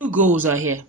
Two goals are here.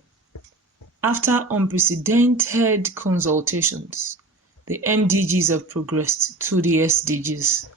After unprecedented consultations, the MDGs have progressed to the SDGs.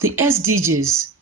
The SDGs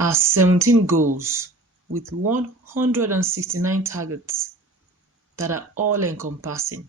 are 17 goals with 169 targets that are all-encompassing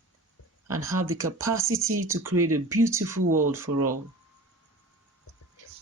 and have the capacity to create a beautiful world for all.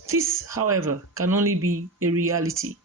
This, however, can only be a reality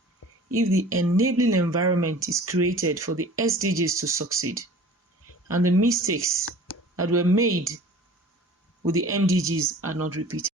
if the enabling environment is created for the SDGs to succeed, and the mistakes that were made with the MDGs are not repeated.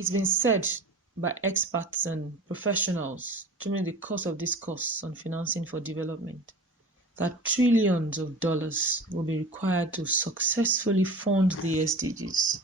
It's been said by experts and professionals during the course of this course on financing for development that trillions of dollars will be required to successfully fund the SDGs.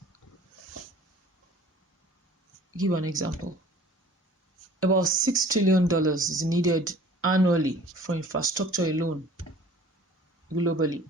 Give an example. About $6 trillion is needed annually for infrastructure alone globally.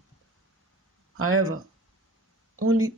However, only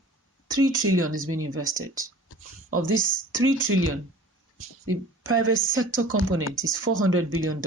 $3 trillion is being invested. Of this $3 trillion, the private sector component is $400 billion.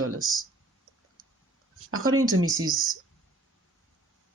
According to Mrs.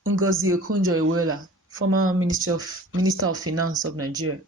Ngozi Okonjo-Iweala, former Minister of Finance of Nigeria,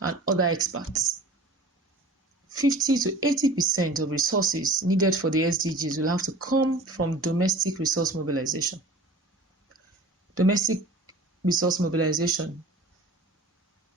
and other experts, 50 to 80% of resources needed for the SDGs will have to come from domestic resource mobilization. Domestic resource mobilization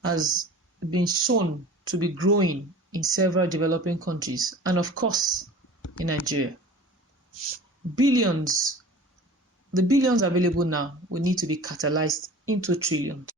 has been shown to be growing in several developing countries and, of course, in Nigeria. The billions available now will need to be catalyzed into trillions.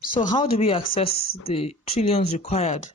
So how do we access the trillions required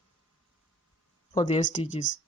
for the SDGs?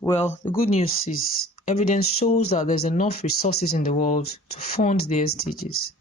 Well, the good news is evidence shows that there's enough resources in the world to fund the SDGs.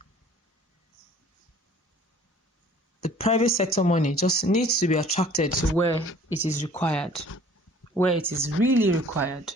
The private sector money just needs to be attracted to where it is required, where it is really required.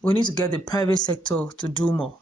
We need to get the private sector to do more.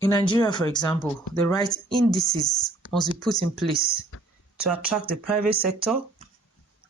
In Nigeria, for example, the right indices must be put in place to attract the private sector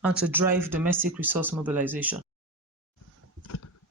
and to drive domestic resource mobilization.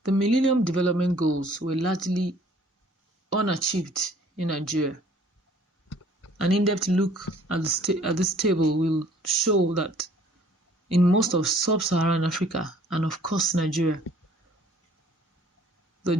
The Millennium Development Goals were largely unachieved in Nigeria. An in-depth look at this table will show that in most of sub-Saharan Africa and of course Nigeria, the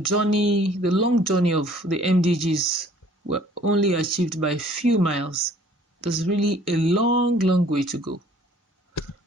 long journey of the MDGs were only achieved by a few miles. There's really a long, long way to go.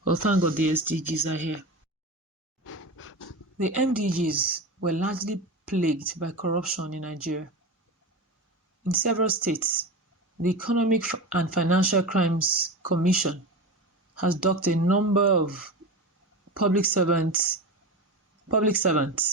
Well, thank God the SDGs are here. The MDGs were largely plagued by corruption in Nigeria. In several states, the Economic and Financial Crimes Commission has docked a number of public servants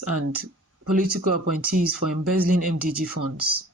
and political appointees for embezzling MDG funds.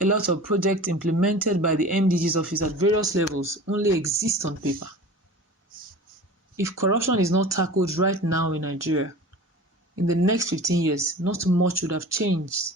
A lot of projects implemented by the MDGs office at various levels only exist on paper. If corruption is not tackled right now in Nigeria, in the next 15 years, not much would have changed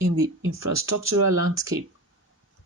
in the infrastructural landscape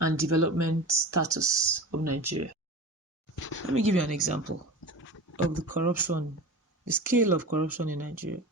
and development status of Nigeria. Let me give you an example of the scale of corruption in Nigeria.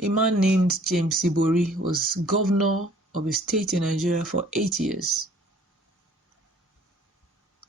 A man named James Ibori was governor of a state in Nigeria for 8 years.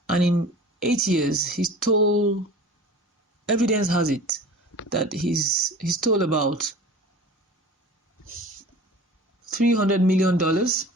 And in 8 years, he stole, evidence has it, that he stole about $300 million. Mr.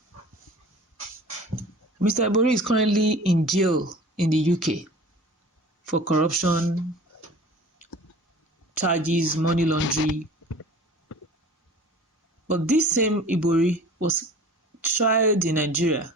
Ibori is currently in jail in the UK for corruption charges, money laundering. But this same Ibori was tried in Nigeria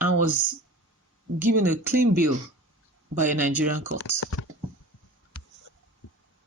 and was given a clean bill by a Nigerian court.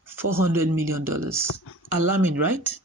$400 million. Alarming, right?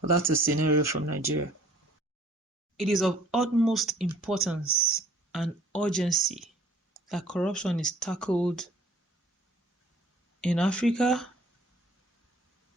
Well, that's a scenario from Nigeria. It is of utmost importance and urgency that corruption is tackled in Africa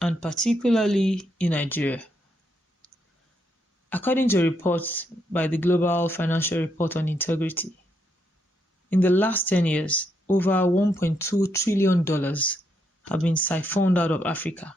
and particularly in Nigeria. According to a report by the Global Financial Report on Integrity, in the last 10 years, over $1.2 trillion have been siphoned out of Africa.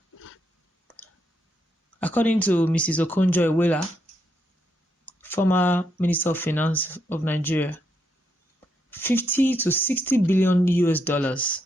According to Mrs. Okonjo-Iweala, former Minister of Finance of Nigeria, 50 to 60 billion US dollars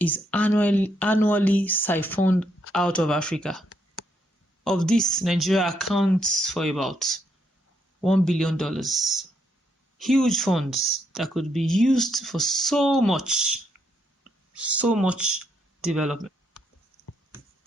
is annually siphoned out of Africa. Of this, Nigeria accounts for about $1 billion. Huge funds that could be used for so much development.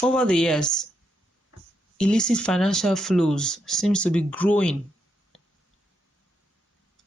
Over the years, illicit financial flows seems to be growing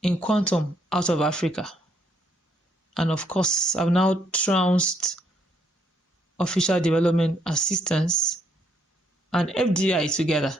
in quantum out of Africa, and of course have now trounced official development assistance and FDI together.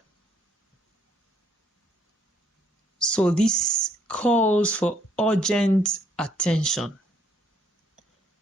So this calls for urgent attention.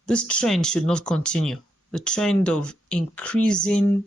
This trend should not continue. The trend of increasing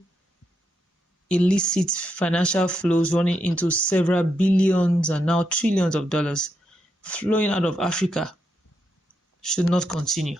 illicit financial flows running into several billions and now trillions of dollars flowing out of Africa should not continue.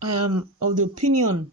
I am of the opinion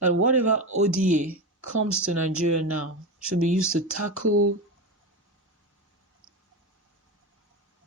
that whatever ODA comes to Nigeria now should be used to tackle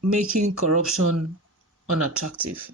making corruption unattractive.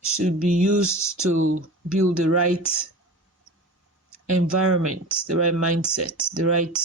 It should be used to build the right environment, the right mindset, the right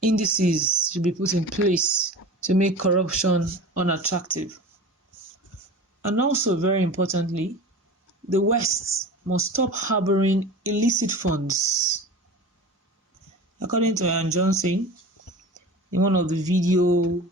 indices should be put in place to make corruption unattractive. And also, very importantly, the West must stop harboring illicit funds. According to Ian Johnson, in one of the video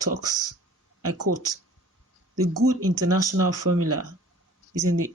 talks, I quote, "The good international formula is in the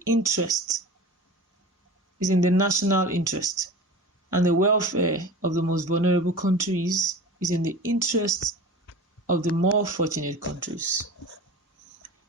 national interest, and the welfare of the most vulnerable countries is in the interest of the more fortunate countries.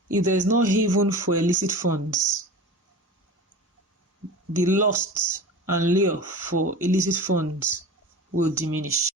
If there is no haven for illicit funds, the lust and lure for illicit funds will diminish."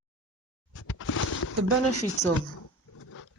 The benefits of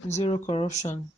zero corruption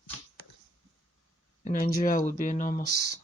in Nigeria would be enormous.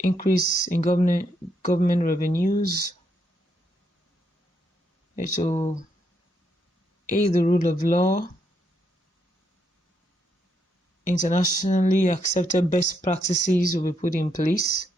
Increase in government revenues. It will aid the rule of law. Internationally accepted best practices will be put in place.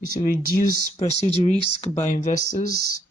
It will reduce perceived risk by investors,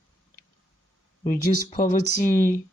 reduce poverty.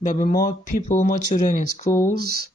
There will be more people, more children in schools.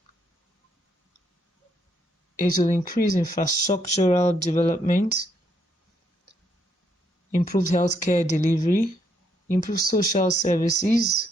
It will increase infrastructural development, improve healthcare delivery, improve social services.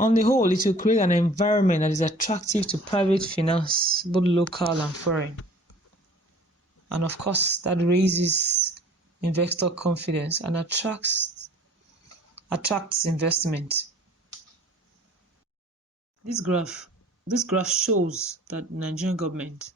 On the whole, it will create an environment that is attractive to private finance, both local and foreign. And of course, that raises investor confidence and attracts investment. This graph shows that the Nigerian government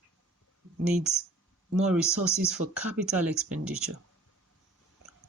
needs more resources for capital expenditure.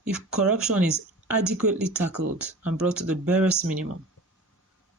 If corruption is adequately tackled and brought to the barest minimum,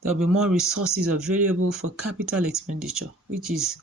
there will be more resources available for capital expenditure, which is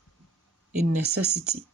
a necessity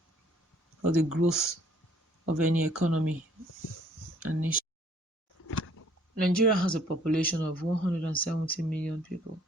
for the growth of any economy and nation. Nigeria has a population of 170 million people.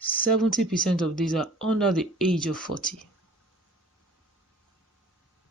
70% of these are under the age of 40.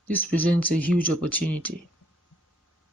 This presents a huge opportunity.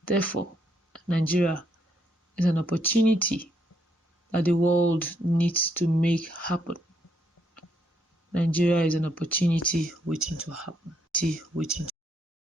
Therefore, Nigeria is an opportunity that the world needs to make happen. Nigeria is an opportunity waiting to happen.